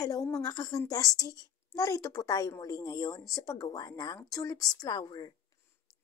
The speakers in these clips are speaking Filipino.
Hello mga ka-fantastic! Narito po tayo muli ngayon sa paggawa ng tulips flower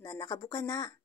na nakabuka na.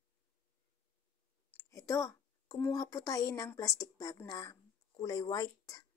Ito, kumuha po tayo ng plastic bag na kulay white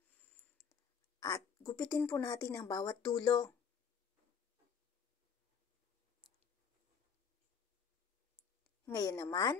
at gupitin po natin ang bawat dulo. Ngayon naman,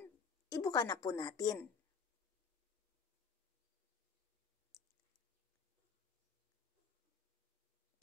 ibuka na po natin.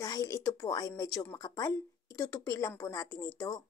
Dahil ito po ay medyo makapal, itutupi lang po natin ito.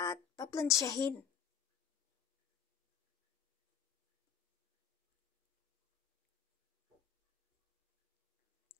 At paplansyahin.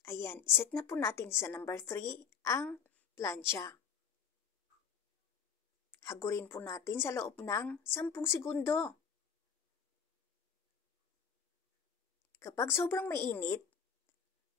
Ayan, set na po natin sa number 3 ang plancha. Hagurin po natin sa loob ng 10 segundo. Kapag sobrang mainit,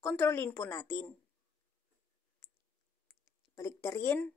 kontrolin po natin. Baliktarin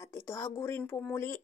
at ito hagurin po muli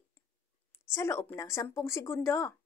sa loob ng 10 segundo.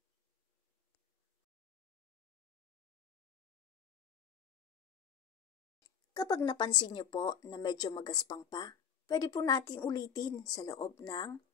Kapag napansin niyo po na medyo magaspang pa, pwede po natin ulitin sa loob ng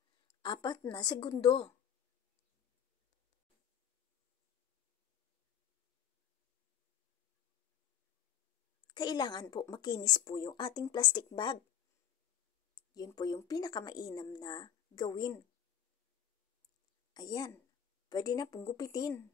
4 na segundo. Kailangan po makinis po yung ating plastic bag. Yun po yung pinakamainam na gawin. Ayan, pwede na pong gupitin.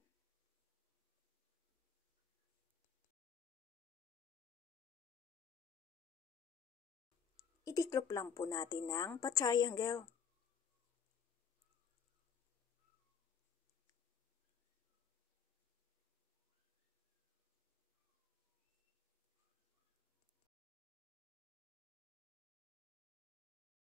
Itiklop lang po natin ng pa-triangle.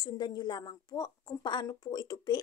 Sundan nyo lamang po kung paano po itupi.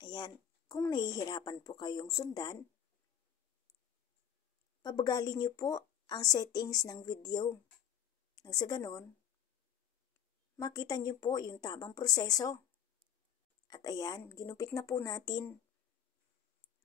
Ayan, kung nahihirapan po kayong sundan, pabagalin nyo po ang settings ng video. Nang sa ganon, makita nyo po yung tamang proseso. At ayan, ginupit na po natin.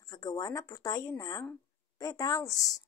Nakagawa na po tayo ng petals.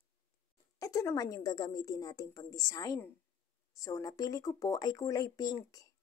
Ito naman yung gagamitin natin pang design. So, napili ko po ay kulay pink.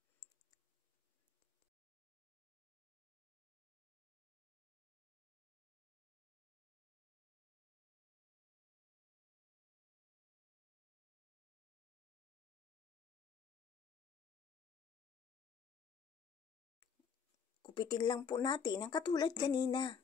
Kupitin lang po natin ang katulad kanina.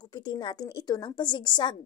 Gupitin natin ito ng pazigzag.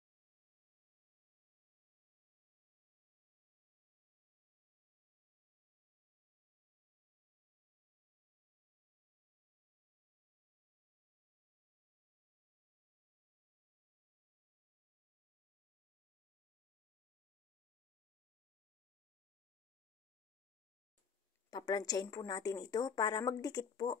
Paplansyahin po natin ito para magdikit po.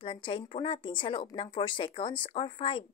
Plansyahin po natin sa loob ng 4 seconds or 5.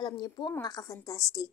Alam niyo po mga ka-fantastic,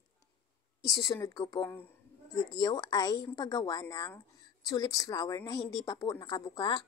isusunod ko pong video ay yung paggawa ng tulips flower na hindi pa po nakabuka.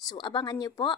So abangan niyo po.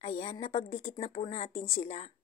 Ayan, napagdikit na po natin sila.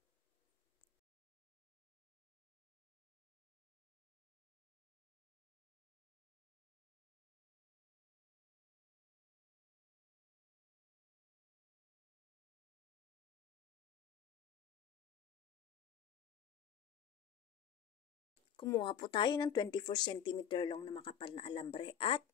Kumuha po tayo ng 24 cm long na makapal na alambre at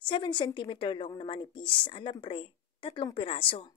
7 cm long na manipis na alambre, 3 piraso.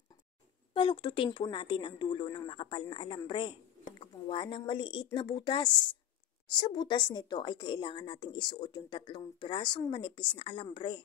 Baluktutin po natin ang dulo ng makapal na alambre at gumawa ng maliit na butas. Sa butas nito ay kailangan nating isuot yung 3 pirasong manipis na alambre.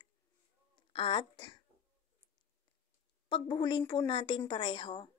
At pagbuhulin po natin pareho.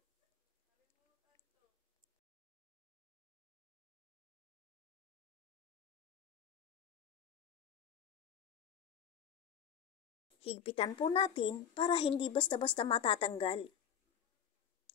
Higpitan po natin para hindi basta-basta matatanggal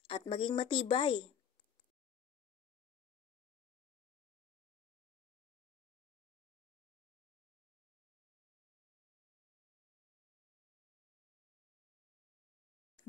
at maging matibay.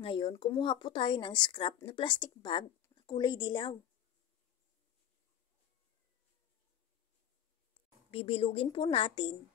Ngayon, kumuha po tayo ng scrap na plastic bag na kulay dilaw. Bibilugin po natin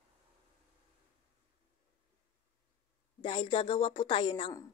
dahil gagawa po tayo ng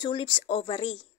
tulip's ovary.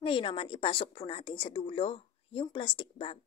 Ngayon naman ipasok po natin sa dulo yung plastic bag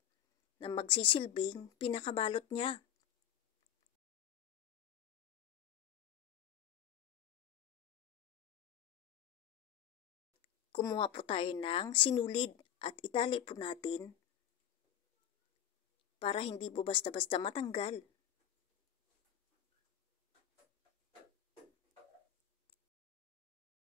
na magsisilbing pinakabalot niya. Kumuha po tayo ng sinulid at itali po natin para hindi po basta-basta matanggal.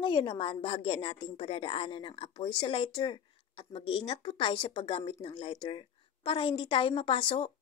Ngayon naman, bahagya nating padadaanan ng apoy sa lighter at mag-iingat po tayo sa paggamit ng lighter para hindi tayo mapaso.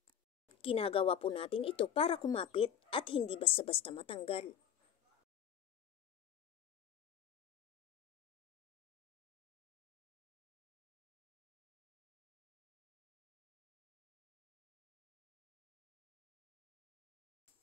Ginagawa po natin ito para kumapit at hindi basta-basta matanggal.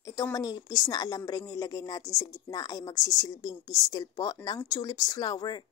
Itong manipis na alambreng nilagay natin sa gitna ay magsisilbing pistil po ng tulip's flower.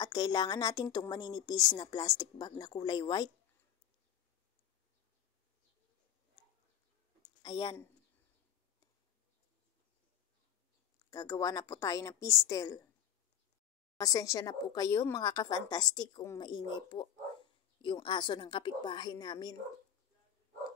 At kailangan natin itong maninipis na plastic bag na kulay white. Ayan. Gagawa na po tayo ng pistil. Pasensya na po kayo mga ka-fantastic kung maingay po yung aso ng kapitbahay namin.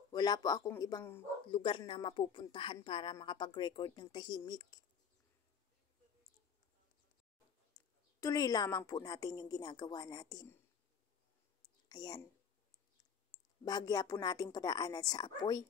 Wala po akong ibang lugar na mapupuntahan para makapag-record ng tahimik. Tuloy lamang po natin yung ginagawa natin. Ayan. Bahagya po natin padaanan sa apoy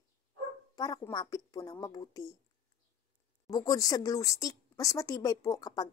para kumapit po ng mabuti. Bukod sa glue stick, mas matibay po kapag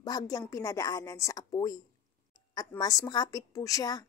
bahagyang pinadaanan sa apoy at mas makapit po siya.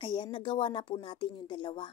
Ayan, nagawa na po natin yung dalawa.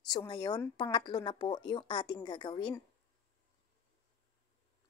So ngayon, pangatlo na po yung ating gagawin.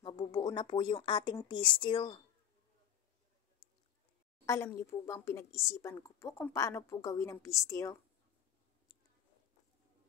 Mabubuo na po yung ating pistil. Alam niyo po bang pinag-isipan ko po kung paano po gawin ang pistil?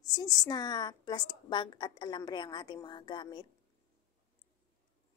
Since na plastic bag at alambre ang ating mga gamit,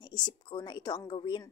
naisip ko na ito ang gawin.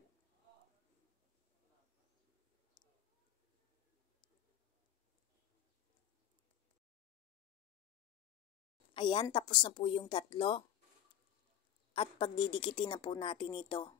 Ayan, tapos na po yung 3. At pagdidikitin na po natin ito.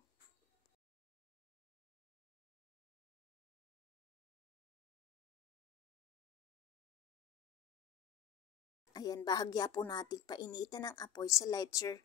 Ayan, bahagya po natin painitan ng apoy sa lighter.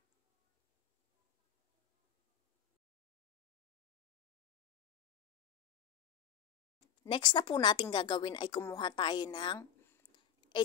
Next na po natin gagawin ay kumuha tayo ng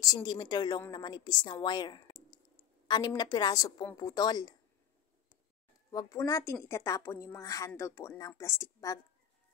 cm long na manipis na wire. 6 na piraso pong putol. Huwag po natin itatapon yung mga handle po ng plastic bag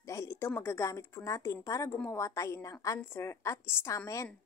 dahil ito magagamit po natin para gumawa tayo ng anther at stamen.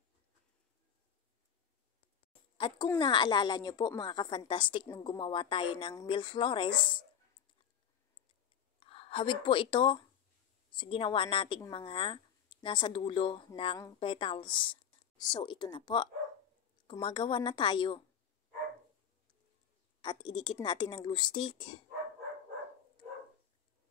At kung naaalala nyo po mga ka-fantastic nung gumawa tayo ng milleflores, hawig po ito sa ginawa nating mga nasa dulo ng petals. So ito na po, gumagawa na tayo. At idikit natin ng glue stick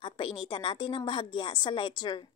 at painitan natin ng bahagya sa lighter.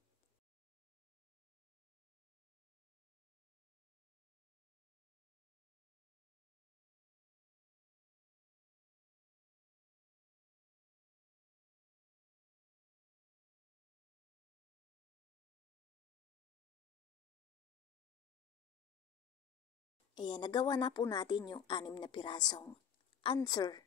Ayan, nagawa na po natin yung 6 na pirasong anther.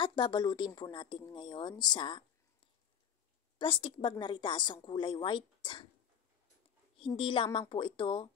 At babalutin po natin ngayon sa plastic bag na ritasong kulay white. Hindi lamang po ito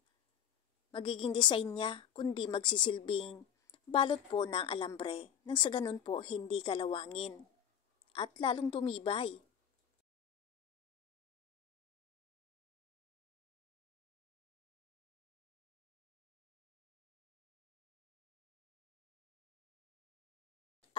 magiging design niya, kundi magsisilbing balot po ng alambre nang sa ganun po hindi kalawangin at lalong tumibay.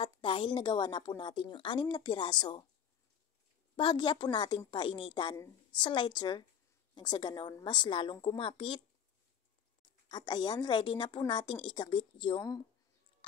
At dahil nagawa na po natin yung 6 na piraso, bahagya po nating painitan sa lighter nang sa ganon mas lalong kumapit. At ayan, ready na po nating ikabit yung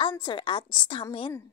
anther at stamen.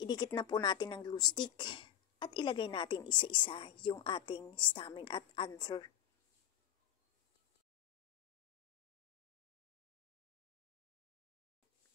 Idikit na po natin ng glue stick at ilagay natin isa-isa yung ating stamen at anther.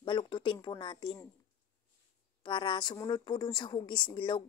Baluktutin po natin para sumunod po dun sa hugis bilog.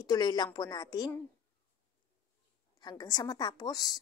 Ituloy lang po natin hanggang sa matapos.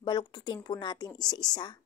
Baluktutin po natin isa-isa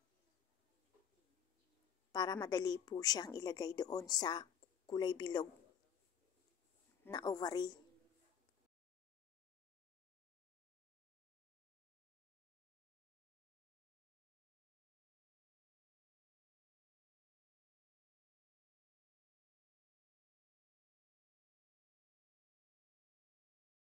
para madali po siyang ilagay doon sa kulay bilog na ovary.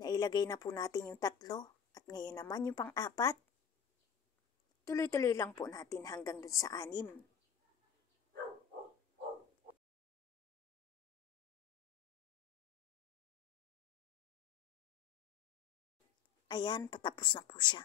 Nailagay na po natin yung 3 at ngayon naman yung pang-4. Tuloy-tuloy lang po natin hanggang dun sa 6. Ayan, patapos na po siya.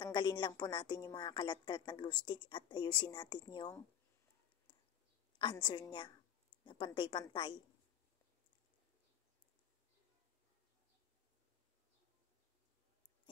Tanggalin lang po natin yung mga kalat-kalat na glue stick at ayusin natin yung anther niya na pantay-pantay.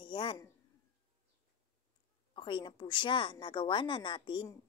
Ayan. Okay na po siya. Nagawa na natin.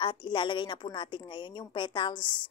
At ilalagay na po natin ngayon yung petals.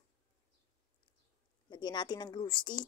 Lagyan natin ng glue stick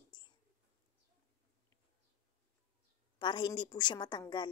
para hindi po siya matanggal.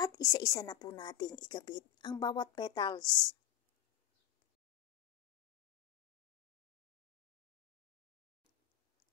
At isa-isa na po nating ikabit ang bawat petals.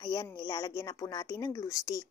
Ayan, nilalagyan na po natin ng glue stick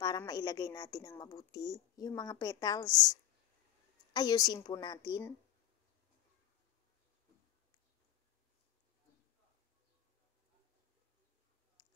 para mailagay natin ng mabuti yung mga petals. Ayusin po natin.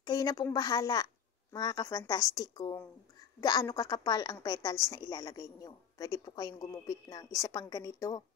Kayo na pong bahala, mga ka-fantastic, kung gaano kakapal ang petals na ilalagay nyo. Pwede po kayong gumupit ng isa pang ganito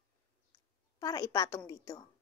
para ipatong dito.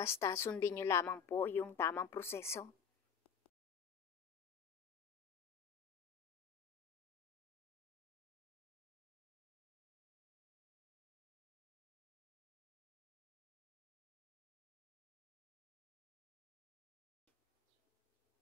Basta sundin nyo lamang po yung tamang proseso.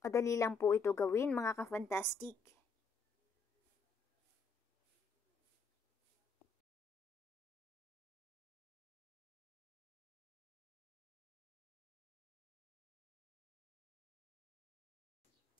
Madali lang po ito gawin, mga ka-fantastic.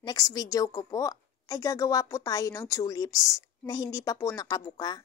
Next video ko po ay gagawa po tayo ng tulips na hindi pa po nakabuka.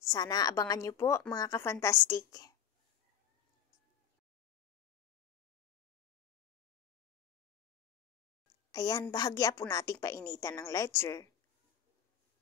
Sana abangan nyo po, mga ka-fantastic. Ayan, bahagya po nating painitan ng lighter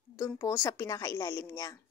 dun po sa pinakailalim niya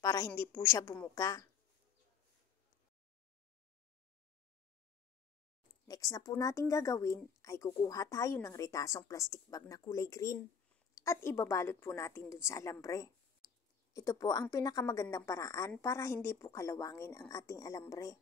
para hindi po siya bumuka. Next na po natin gagawin ay kukuha tayo ng retasong plastic bag na kulay green at ibabalot po natin dun sa alambre. Ito po ang pinakamagandang paraan para hindi po kalawangin ang ating alambre.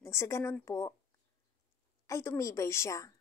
Nang sa ganun po ay tumibay siya.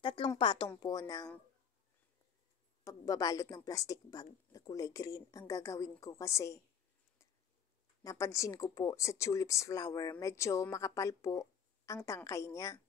Tatlong patong po ng pagbabalot ng plastic bag na kulay green ang gagawin ko kasi napansin ko po sa tulips flower medyo makapal po ang tangkay niya.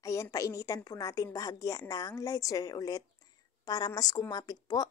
Ayan, painitan po natin bahagya ng lighter ulit para mas kumapit po.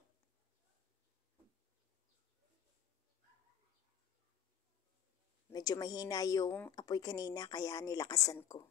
Medyo mahina yung apoy kanina kaya nilakasan ko.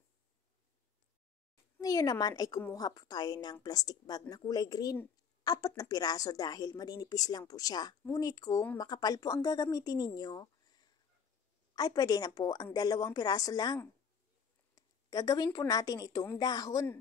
Ngayon naman ay kumuha po tayo ng plastic bag na kulay green. 4 na piraso dahil maninipis lang po siya. Ngunit kung makapal po ang gagamitin ninyo, ay pwede na po ang 2 piraso lang. Gagawin po natin itong dahon.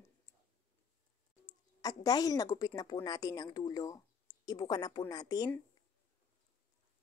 At dahil nagupit na po natin ang dulo, ibuka na po natin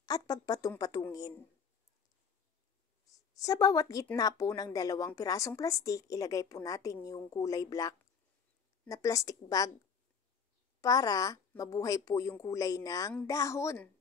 at pagpatung-patungin. Sa bawat gitna po ng 2 pirasong plastik, ilagay po natin yung kulay black na plastic bag para mabuhay po yung kulay ng dahon.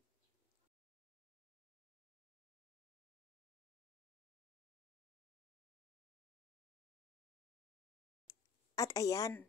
At ayan,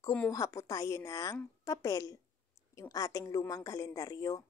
kumuha po tayo ng papel, yung ating lumang kalendaryo.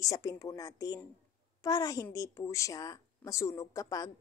Isapin po natin para hindi po siya masunog kapag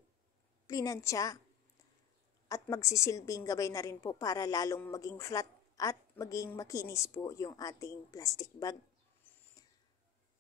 plinansya. At magsisilbing gabay na rin po para lalong maging flat at maging makinis po yung ating plastic bag.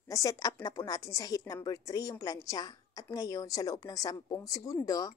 Na-set up na po natin sa heat number 3 yung plancha. At ngayon sa loob ng 10 segundo,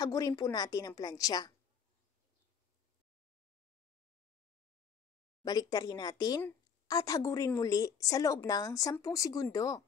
hagurin po natin ang plancha. Baliktarin natin at hagurin muli sa loob ng 10 segundo.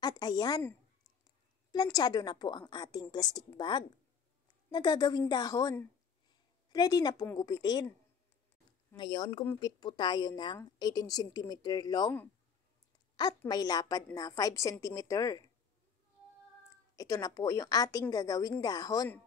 At ayan, planchado na po ang ating plastic bag na gagawing dahon. Ready na pong gupitin. Ngayon, gumupit po tayo ng 18 cm long at may lapad na 5 cm. Ito na po yung ating gagawing dahon.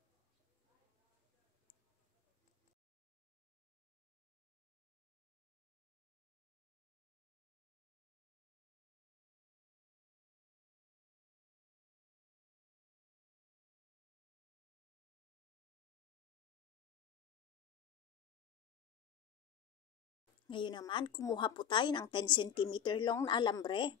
Ngayon naman, kumuha po tayo ng 10 cm long na alambre.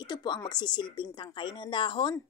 Ito po ang magsisilbing tangkay ng dahon.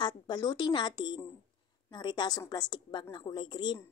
At balutin natin ng ritasong plastic bag na kulay green.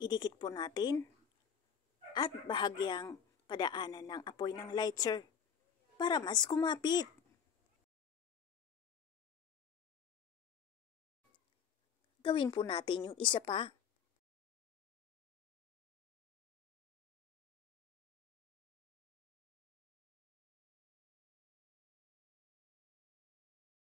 Idikit po natin at bahagyang padaanan ng apoy ng lighter para mas kumapit. Gawin po natin yung isa pa.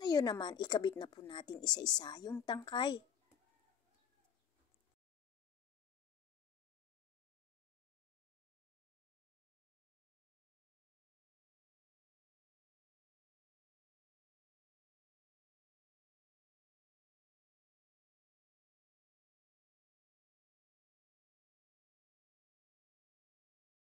Ngayon naman, ikabit na po natin isa-isa yung tangkay.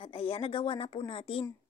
At ayan, nagawa na po natin.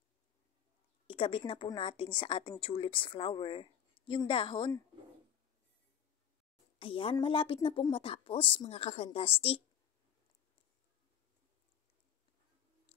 Ikabit na po natin sa ating tulips flower yung dahon. Ayan, malapit na pong matapos mga ka-fantastic.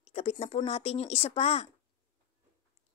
Ikabit na po natin yung isa pa.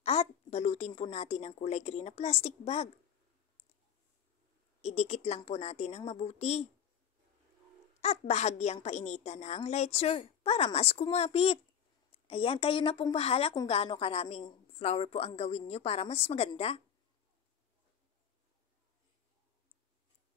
At balutin po natin ang kulay green na plastic bag. Idikit lang po natin ng mabuti. At bahagyang painitan ng lighter para mas kumapit. Ayan, kayo na pong bahala kung gaano karaming flower po ang gawin nyo para mas maganda.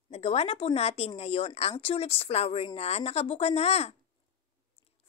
Nagawa na po natin ngayon ang tulips flower na nakabuka na.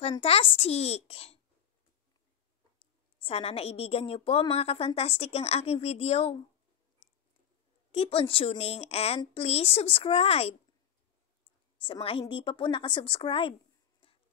Fantastic! Sana naibigan nyo po mga ka-fantastic ang aking video. Keep on tuning and please subscribe. Sa mga hindi pa po nakasubscribe.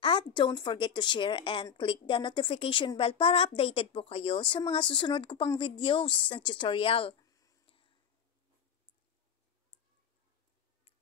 At don't forget to share and click the notification bell para updated po kayo sa mga susunod ko pang videos ng tutorial.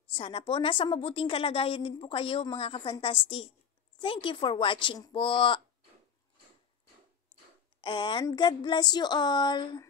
Sana po nasa mabuting kalagayan din po kayo mga ka-fantastic. Thank you for watching po. And God bless you all.